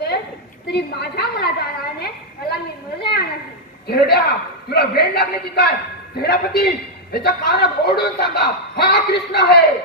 नसेल तरी माझ्या मुलाच्या आधाराने मला मी मरणार नाही. थेरड्या, तुला वेळ लागली की काय? सेनापती, याच्या कानात ओढून सांगा, हा कृष्ण आहे.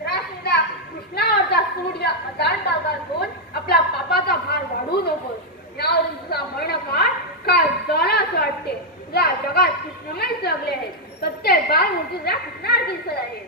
त्रासलेला कृष्णावरचा सूर्य अदान पालकार होऊन आपला पापाचा भार वाढवू नकोस. यावरून तुझा मरणकाळ काय झाला असं वाटते. या जगात कृष्णमय जगले आहेत. प्रत्येक बाळ मूर्ती तुझ्या कृष्णावरती दिसत आहे.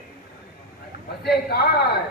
असे काय?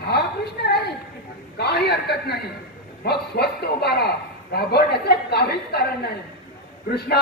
हा कृष्ण नाही, काही हरकत नाही. मग स्वस्त उभा राहा, घाबरण्याचं काहीच कारण नाही. कृष्णा,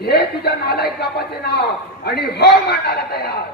हे तुझ्या नालायक बापाचे नाव आणि हो मानायला तयार.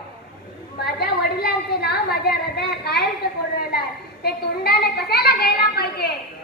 माझ्या वडिलांचे नाव माझ्या हृदयात कायमचे कोरलेलं आहे. ते तोंडाने कशाला घ्यायला पाहिजे?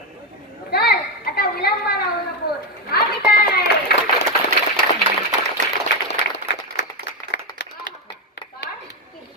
चल, आता विलंबाला होऊ नको. हा विचार आहे.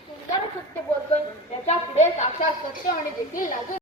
सुंदर सत्य बोलतोय, त्याच्या पुढे साक्षात सत्य आणि देखील लागू